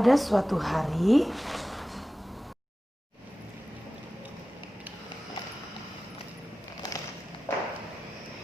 Pada suatu hari,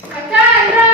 Kak Chandra,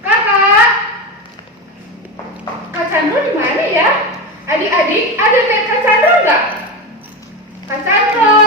kakak, Kak Chandra di mana ya? Adik-adik, ada lihat Kak Chandra nggak? Kak Chandra,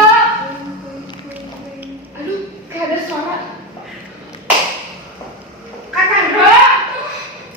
aduh, kayak ada suara. Kak Chandra,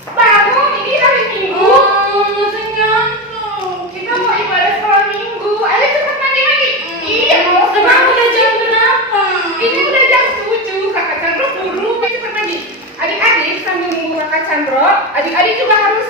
bangun, ini hari Minggu. Masih ngantuk. Kita mau ibadah sekolah Minggu. Ayo cepat mandi. Iya, mau Emang udah jam berapa? Ini udah jam 7, Kakak Chandra buru, cepat mandi. Adik-adik sambil nunggu Kakak Chandra, adik-adik juga harus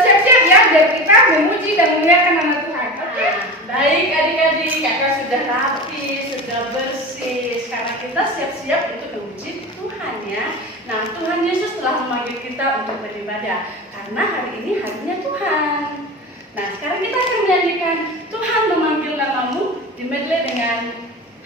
siap-siap ya, biar kita memuji dan memuliakan nama Tuhan. Oke? Baik adik-adik, kakak sudah rapi, sudah bersih. Sekarang kita siap-siap untuk memuji Tuhan ya. Nah, Tuhan Yesus telah memanggil kita untuk beribadah karena hari ini harinya Tuhan. Nah, sekarang kita akan menyanyikan Tuhan memanggil namamu di medley dengan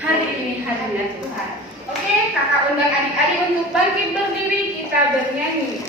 hari ini harinya Tuhan. Oke, kakak undang adik-adik untuk bangkit berdiri, kita bernyanyi.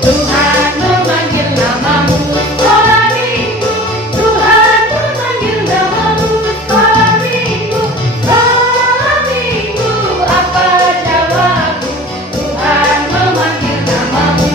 Tuhan memanggil namamu sekolah minggu. Tuhan memanggil namamu sekolah minggu. Sekolah minggu, apa jawabmu? Tuhan memanggil namamu.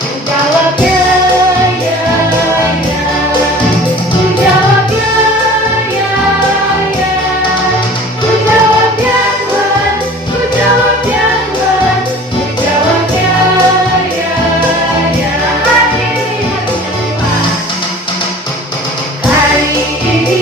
Ku jawab ya, ya, ya. Ku jawab ya, ya, ya. Ku jawab ya Tuhan. Ku jawab ya Tuhan. Ku jawab ya, ya, ya. Hari ini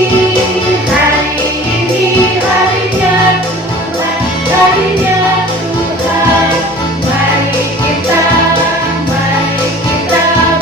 harinya Tuhan, harinya Tuhan. Mari kita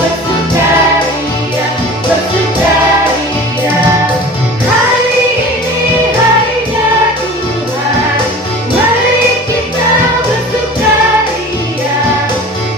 bersukaria, bersukaria. Hari ini harinya Tuhan, mari kita bersukaria.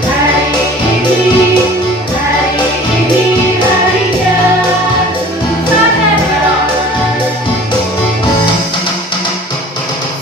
Hari ini harinya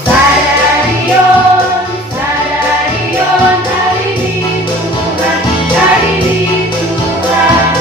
Sadarion, sadarion, hari ini Tuhan, hari ini Tuhan.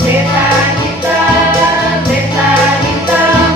Betanita,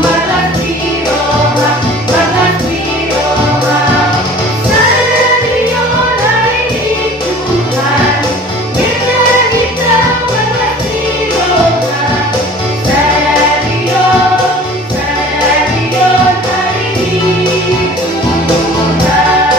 malas biroha, malas biroha. Sadarion, hari ini Tuhan. Betanita, malas biroha. Sadarion, hari ini Tuhan.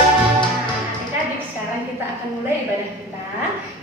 Adik-adik, sekarang kita akan mulai ibadah kita.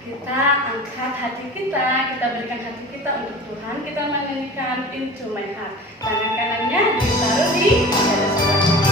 Kita angkat hati kita berikan hati kita untuk Tuhan. Kita menyanyikan Into My Heart. Tangan kanannya ditaruh di dada sebelah kiri.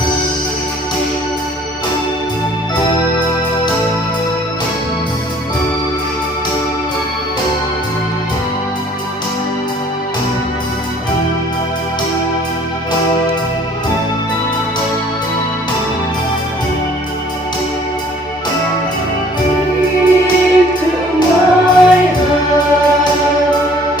Into my heart,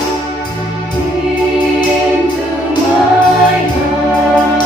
into my heart.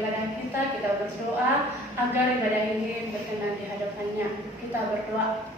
ibadah kita berdoa agar ibadah ini berkenan di hadapannya. Kita berdoa.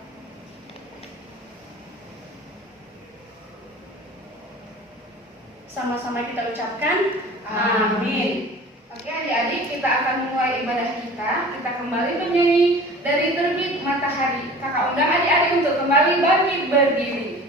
Sama-sama kita ucapkan amin. Oke adik-adik, kita akan mulai ibadah kita. Kita kembali menyanyi dari terbit matahari. Kakak undang adik-adik untuk kembali bangkit berdiri.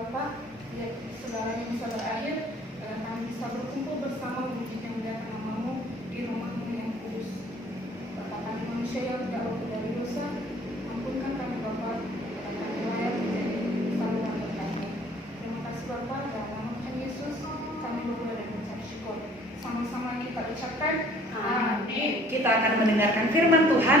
Kita akan mendengarkan firman Tuhan.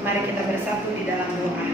Mari kita bersatu di dalam doa.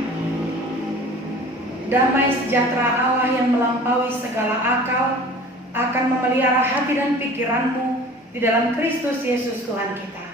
Damai sejahtera Allah yang melampaui segala akal akan memelihara hati dan pikiranmu di dalam Kristus Yesus Tuhan kita.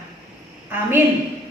Amin.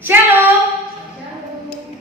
Shalom.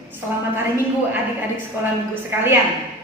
Selamat hari Minggu adik-adik sekolah minggu sekalian.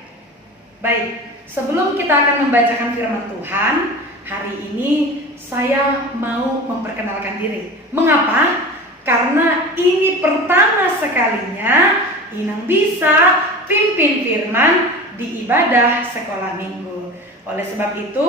Baik, sebelum kita akan membacakan firman Tuhan, hari ini saya mau memperkenalkan diri. Mengapa? Karena ini pertama sekalinya Inang bisa pimpin firman di ibadah sekolah minggu. Oleh sebab itu,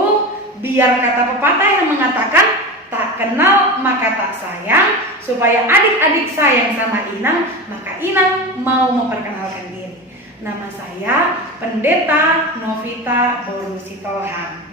biar kata pepatah yang mengatakan tak kenal maka tak sayang, supaya adik-adik sayang sama Inang, maka Inang mau memperkenalkan diri. Nama saya Pendeta Novita Boru Sitohang.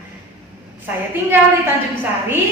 Saya tinggal di Tanjung Sari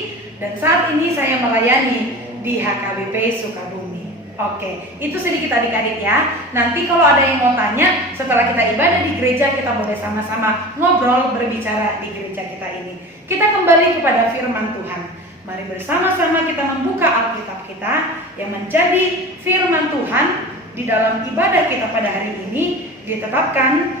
dan saat ini saya melayani di HKBP Sukabumi. Oke, itu sedikit adik-adik ya. Nanti kalau ada yang mau tanya setelah kita ibadah di gereja, kita boleh sama-sama ngobrol, berbicara di gereja kita ini. Kita kembali kepada firman Tuhan. Mari bersama-sama kita membuka Alkitab kita yang menjadi firman Tuhan di dalam ibadah kita pada hari ini ditetapkan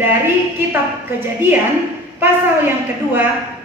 dari kitab Kejadian pasal yang kedua,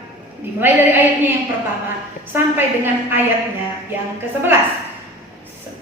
dimulai dari ayatnya yang pertama sampai dengan ayatnya yang ke-11.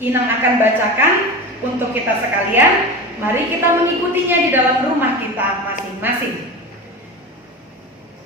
Inang akan bacakan untuk kita sekalian. Mari kita mengikutinya di dalam rumah kita masing-masing.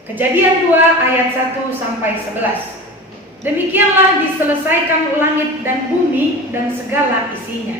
Kejadian 2 ayat 1 sampai 11. Demikianlah diselesaikan langit dan bumi dan segala isinya.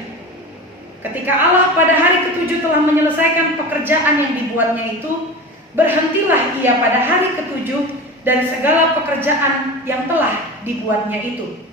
Ketika Allah pada hari ke-7 telah menyelesaikan pekerjaan yang dibuatnya itu, berhentilah ia pada hari ke-7 dan segala pekerjaan yang telah dibuatnya itu.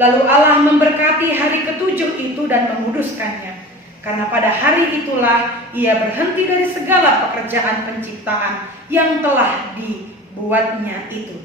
Lalu Allah memberkati hari ke-7 itu dan menguduskannya. Karena pada hari itulah ia berhenti dari segala pekerjaan penciptaan yang telah dibuatnya itu.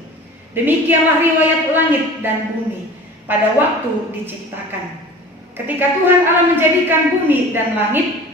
Demikianlah riwayat langit dan bumi pada waktu diciptakan. Ketika Tuhan Allah menjadikan bumi dan langit,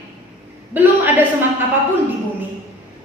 belum ada semak apapun di bumi,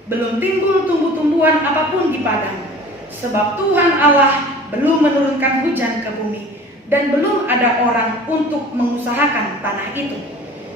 belum timbul tumbuh-tumbuhan apapun di padang. Sebab Tuhan Allah belum menurunkan hujan ke bumi, dan belum ada orang untuk mengusahakan tanah itu.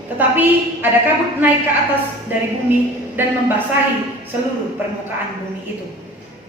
Tetapi ada kabut naik ke atas dari bumi dan membasahi seluruh permukaan bumi itu.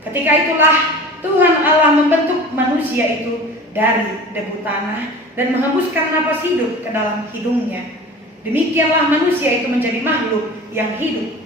Ketika itulah Tuhan Allah membentuk manusia itu dari debu tanah dan menghembuskan napas hidup ke dalam hidungnya. Demikianlah manusia itu menjadi makhluk yang hidup.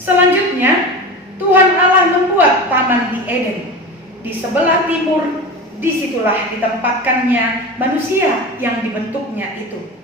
Selanjutnya Tuhan Allah membuat taman di Eden. Di sebelah timur, disitulah ditempatkannya manusia yang dibentuknya itu.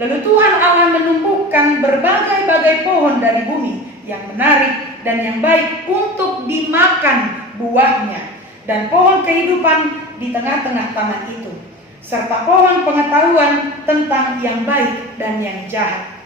Lalu Tuhan Allah menumbuhkan berbagai-bagai pohon dari bumi yang menarik dan yang baik untuk dimakan buahnya, dan pohon kehidupan di tengah-tengah taman itu, serta pohon pengetahuan tentang yang baik dan yang jahat.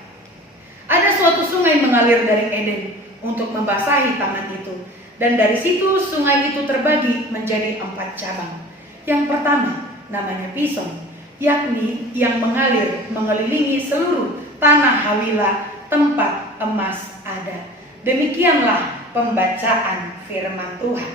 Ada suatu sungai mengalir dari Eden untuk membasahi taman itu, dan dari situ sungai itu terbagi menjadi 4 cabang. Yang pertama namanya Pison, yakni yang mengalir mengelilingi seluruh tanah Hawilah tempat emas ada. Demikianlah pembacaan firman Tuhan.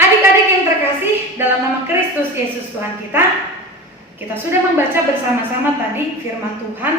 Adik-adik yang terkasih dalam nama Kristus Yesus Tuhan kita sudah membaca bersama-sama tadi firman Tuhan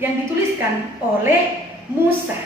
yang dituliskan oleh Musa.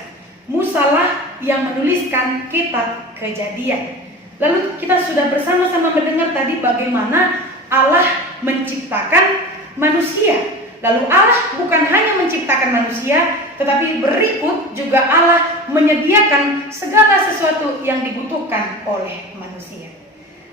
Musalah yang menuliskan kitab Kejadian. Lalu kita sudah bersama-sama mendengar tadi bagaimana Allah menciptakan manusia. Lalu Allah bukan hanya menciptakan manusia, tetapi berikut juga Allah menyediakan segala sesuatu yang dibutuhkan oleh manusia.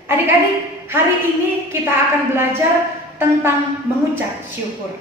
Adik-adik, hari ini kita akan belajar tentang mengucap syukur.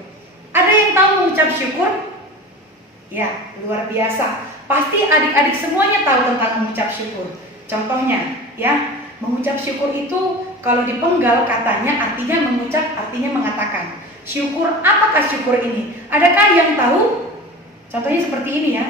Ada yang tahu mengucap syukur? Ya, luar biasa. Pasti adik-adik semuanya tahu tentang mengucap syukur. Contohnya, ya, mengucap syukur itu kalau dipenggal katanya artinya mengucap, artinya mengatakan. Syukur, apakah syukur ini? Adakah yang tahu? Contohnya seperti ini ya.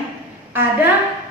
Ada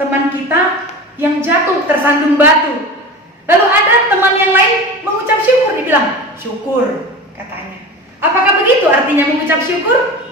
teman kita yang jatuh tersandung batu. Lalu ada teman yang lain mengucap syukur, dibilang syukur katanya. Apakah begitu artinya mengucap syukur?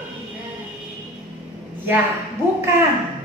Ya, bukan.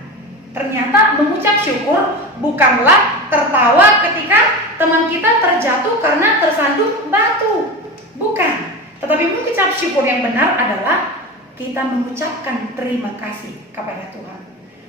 Ternyata mengucap syukur bukanlah tertawa ketika teman kita terjatuh karena tersandung batu. Bukan. Tetapi mengucap syukur yang benar adalah kita mengucapkan terima kasih kepada Tuhan.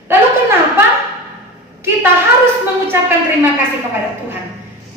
Lalu kenapa kita harus mengucapkan terima kasih kepada Tuhan?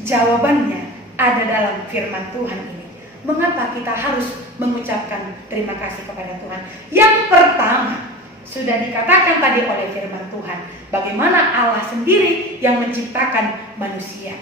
Jawabannya ada dalam firman Tuhan ini. Mengapa kita harus mengucapkan terima kasih kepada Tuhan? Yang pertama, sudah dikatakan tadi oleh firman Tuhan, bagaimana Allah sendiri yang menciptakan manusia.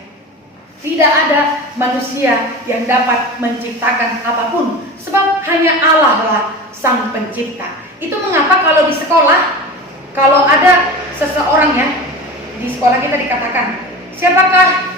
Tidak ada manusia yang dapat menciptakan apapun, sebab hanya Allah lah sang pencipta. Itu mengapa kalau di sekolah, kalau ada seseorang ya, di sekolah kita dikatakan, siapakah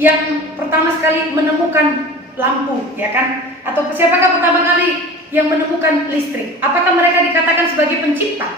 yang pertama sekali menemukan lampu, ya kan? Atau siapakah pertama kali yang menemukan listrik? Apakah mereka dikatakan sebagai pencipta?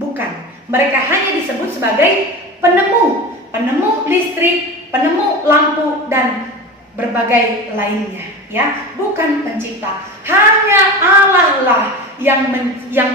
Bukan. Mereka hanya disebut sebagai penemu. Penemu listrik, penemu lampu, dan berbagai lainnya, ya. Bukan pencipta. Hanya Allah lah yang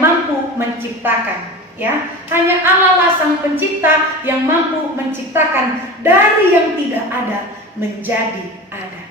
mampu menciptakan, ya. Hanya Allah lah sang pencipta yang mampu menciptakan dari yang tidak ada menjadi ada.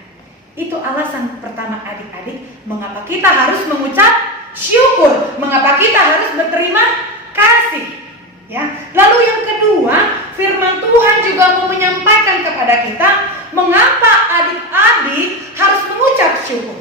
Itu alasan pertama adik-adik mengapa kita harus mengucap syukur, mengapa kita harus berterima kasih. Ya. Lalu yang kedua, firman Tuhan juga mau menyampaikan kepada kita mengapa adik-adik harus mengucap syukur.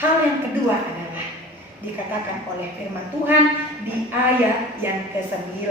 Hal yang kedua adalah dikatakan oleh firman Tuhan di ayat yang ke-9.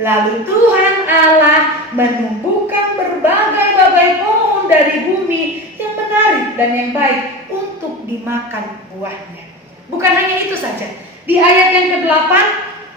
Lalu Tuhan Allah menumbuhkan berbagai-bagai pohon dari bumi yang menarik dan yang baik untuk dimakan buahnya. Bukan hanya itu saja. Di ayat yang ke-8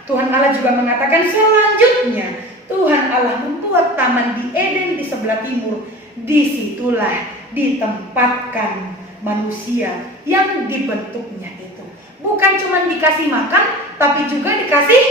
Tuhan Allah juga mengatakan selanjutnya Tuhan Allah membuat taman di Eden di sebelah timur. Disitulah ditempatkan manusia yang dibentuknya itu. Bukan cuma dikasih makan, tapi juga dikasih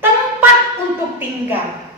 tempat untuk tinggal.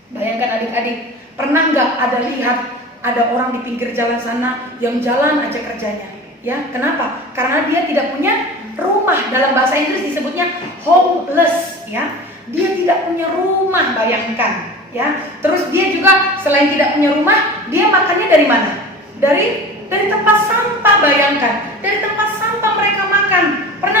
Bayangkan adik-adik, pernah nggak ada lihat ada orang di pinggir jalan sana yang jalan aja kerjanya? Ya, kenapa? Karena dia tidak punya rumah. Dalam bahasa Inggris disebutnya homeless, ya. Dia tidak punya rumah, bayangkan, ya. Terus dia juga selain tidak punya rumah, dia makannya dari mana? Dari tempat sampah, bayangkan. Dari tempat sampah mereka makan. Pernah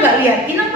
nggak lihat? Inang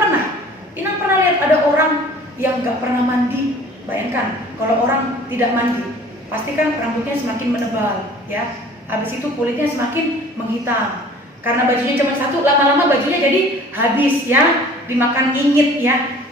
pernah lihat ada orang yang nggak pernah mandi. Bayangkan, kalau orang tidak mandi, pasti kan rambutnya semakin menebal, ya. Habis itu kulitnya semakin menghitam. Karena bajunya cuma satu, lama-lama bajunya jadi habis, ya. Dimakan ingit, ya.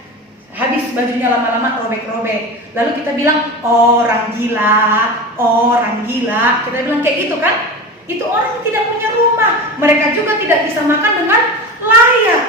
Habis bajunya lama-lama robek-robek. Lalu kita bilang orang gila. Kita bilang kayak gitu kan? Itu orang yang tidak punya rumah. Mereka juga tidak bisa makan dengan layak.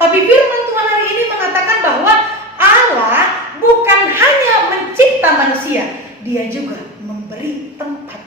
Tapi firman Tuhan hari ini mengatakan bahwa Allah bukan hanya mencipta manusia, Dia juga memberi tempat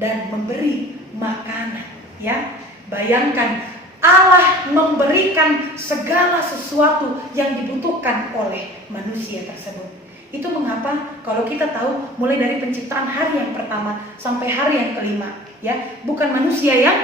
dan memberi makanan, ya. Bayangkan, Allah memberikan segala sesuatu yang dibutuhkan oleh manusia tersebut. Itu mengapa kalau kita tahu mulai dari penciptaan hari yang pertama sampai hari yang kelima, ya, bukan manusia yang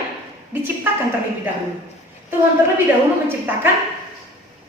diciptakan terlebih dahulu. Tuhan terlebih dahulu menciptakan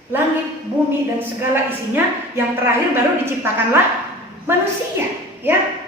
langit, bumi, dan segala isinya. Yang terakhir baru diciptakanlah manusia, ya.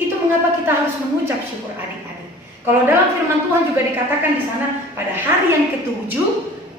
Itu mengapa kita harus mengucap syukur, adik-adik. Kalau dalam firman Tuhan juga dikatakan di sana, pada hari yang ketujuh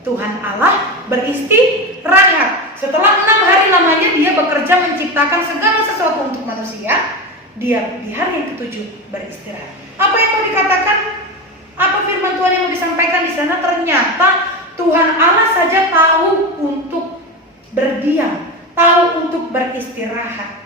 Tuhan Allah beristirahat. Setelah 6 hari lamanya Dia bekerja menciptakan segala sesuatu untuk manusia, Dia di hari yang ketujuh beristirahat. Apa yang mau dikatakan? Apa firman Tuhan yang mau disampaikan di sana? Ternyata Tuhan Allah saja tahu untuk berdiam, tahu untuk beristirahat.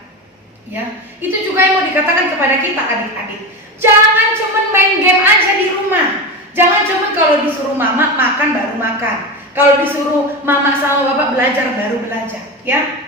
Ya, itu juga yang mau dikatakan kepada kita, adik-adik. Jangan cuma main game aja di rumah. Jangan cuma kalau disuruh mama makan baru makan. Kalau disuruh mama sama bapak belajar baru belajar, ya.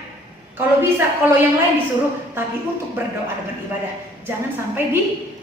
Kalau bisa, kalau yang lain disuruh, tapi untuk berdoa dan beribadah jangan sampai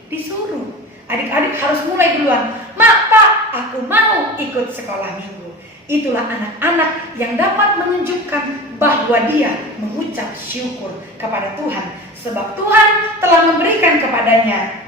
disuruh. Adik-adik harus mulai duluan. Mak, Pak, aku mau ikut sekolah minggu. Itulah anak-anak yang dapat menunjukkan bahwa dia mengucap syukur kepada Tuhan, sebab Tuhan telah memberikan kepadanya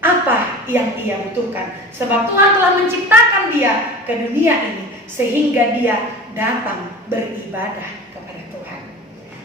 apa yang ia butuhkan. Sebab Tuhan telah menciptakan dia ke dunia ini sehingga dia datang beribadah kepada Tuhan.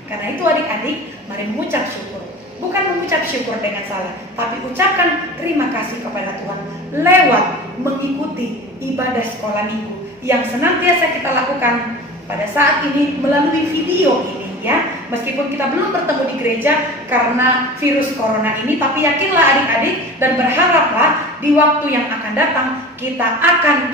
Karena itu adik-adik, mari mengucap syukur. Bukan mengucap syukur dengan salah, tapi ucapkan terima kasih kepada Tuhan lewat mengikuti ibadah sekolah minggu yang senantiasa kita lakukan pada saat ini melalui video ini, ya. Meskipun kita belum bertemu di gereja karena virus corona ini, tapi yakinlah adik-adik dan berharaplah di waktu yang akan datang kita akan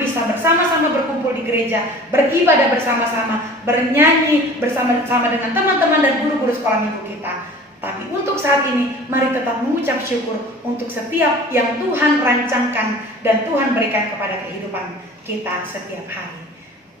bisa bersama-sama berkumpul di gereja, beribadah bersama-sama, bernyanyi bersama-sama dengan teman-teman dan guru-guru sekolah minggu kita. Tapi untuk saat ini, mari tetap mengucap syukur untuk setiap yang Tuhan rancangkan dan Tuhan berikan kepada kehidupan kita setiap hari.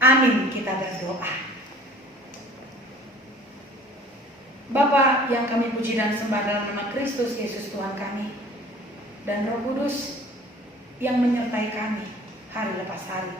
Amin, kita berdoa. Bapa yang kami puji dan sembah dalam nama Kristus Yesus Tuhan kami, dan Roh Kudus yang menyertai kami hari lepas hari.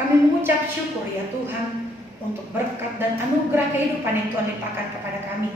Kami mengucap syukur ya Tuhan untuk berkat dan anugerah kehidupan yang Tuhan limpahkan kepada kami,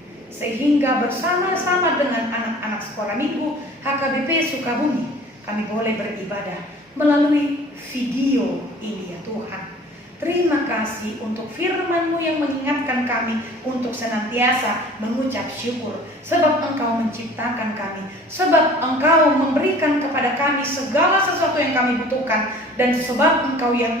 sehingga bersama-sama dengan anak-anak sekolah minggu HKBP Sukabumi kami boleh beribadah melalui video ini ya Tuhan. Terima kasih untuk firman-Mu yang mengingatkan kami untuk senantiasa mengucap syukur, sebab Engkau menciptakan kami, sebab Engkau memberikan kepada kami segala sesuatu yang kami butuhkan, dan sebab Engkau ya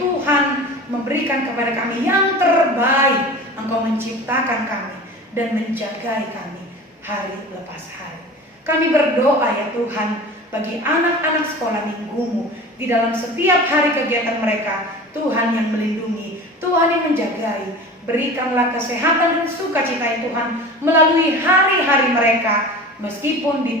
Tuhan memberikan kepada kami yang terbaik. Engkau menciptakan kami dan menjagai kami hari lepas hari. Kami berdoa ya Tuhan bagi anak-anak sekolah minggu-Mu di dalam setiap hari kegiatan mereka. Tuhan yang melindungi, Tuhan yang menjagai. Berikanlah kesehatan dan sukacita ya Tuhan melalui hari-hari mereka, meskipun di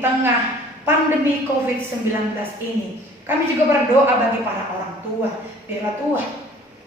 tengah pandemi COVID-19 ini. Kami juga berdoa bagi para orang tua. Biarlah Tuhan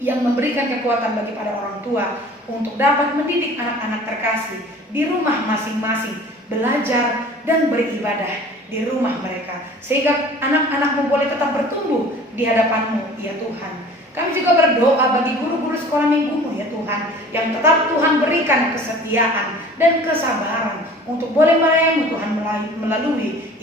yang memberikan kekuatan bagi para orang tua untuk dapat mendidik anak-anak terkasih di rumah masing-masing, belajar dan beribadah di rumah mereka, sehingga anak-anak-Mu boleh tetap bertumbuh di hadapan-Mu ya Tuhan. Kami juga berdoa bagi guru-guru sekolah minggumu ya Tuhan, yang tetap Tuhan berikan kesetiaan dan kesabaran untuk boleh melayani Tuhan melalui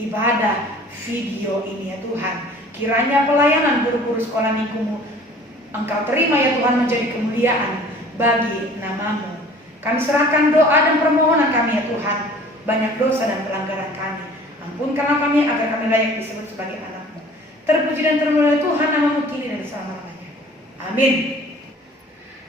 ibadah video ini ya Tuhan. Kiranya pelayanan guru-guru sekolah minggumu Engkau terima ya Tuhan menjadi kemuliaan bagi namamu. Kami serahkan doa dan permohonan kami ya Tuhan. Banyak dosa dan pelanggaran kami. Ampunkanlah kami agar kami layak disebut sebagai anak-Mu. Terpuji dan termulia Tuhan namamu kini dan selama-lamanya. Amin.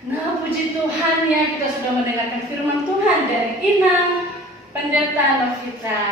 Nah, puji Tuhan ya, kita sudah mendengarkan firman Tuhan dari Inang Pendeta Novita.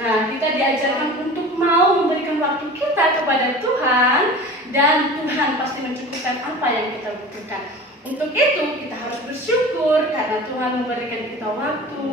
Nah, kita diajarkan untuk mau memberikan waktu kita kepada Tuhan, dan Tuhan pasti mencukupkan apa yang kita butuhkan. Untuk itu kita harus bersyukur karena Tuhan memberikan kita waktu,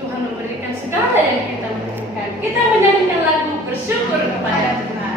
Tuhan memberikan segala yang kita butuhkan. Kita menyanyikan lagu bersyukur kepada Tuhan.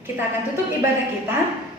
Kita akan tutup ibadah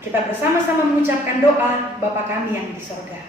kita bersama-sama mengucapkan doa Bapa kami yang di sorga.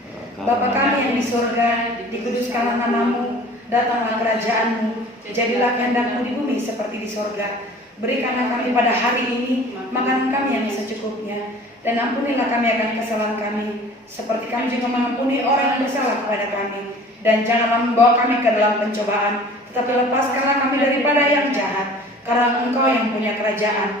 Bapa kami yang di sorga, dikuduskanlah namamu, datanglah kerajaan-Mu, jadilah kehendak-Mu di bumi seperti di sorga. Berikanlah kami pada hari ini makanan kami yang secukupnya, dan ampunilah kami akan kesalahan kami, seperti kami juga mengampuni orang yang bersalah kepada kami. Dan janganlah membawa kami ke dalam pencobaan, tetapi lepaskanlah kami daripada yang jahat. Karena Engkau yang punya kerajaan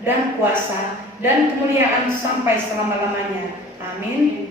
dan kuasa dan kemuliaan sampai selama-lamanya. Amin.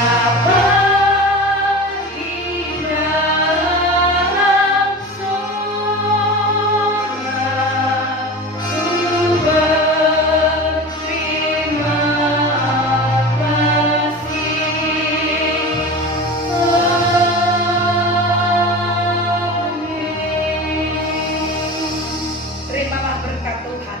Terimalah berkat Tuhan.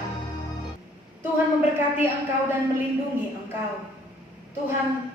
Tuhan memberkati engkau dan melindungi engkau. Tuhan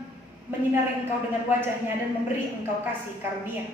menyinari engkau dengan wajahnya dan memberi engkau kasih karunia.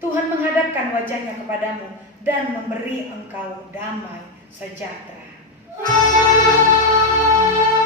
Tuhan menghadapkan wajahnya kepadamu dan memberi engkau damai sejahtera.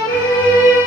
Amin.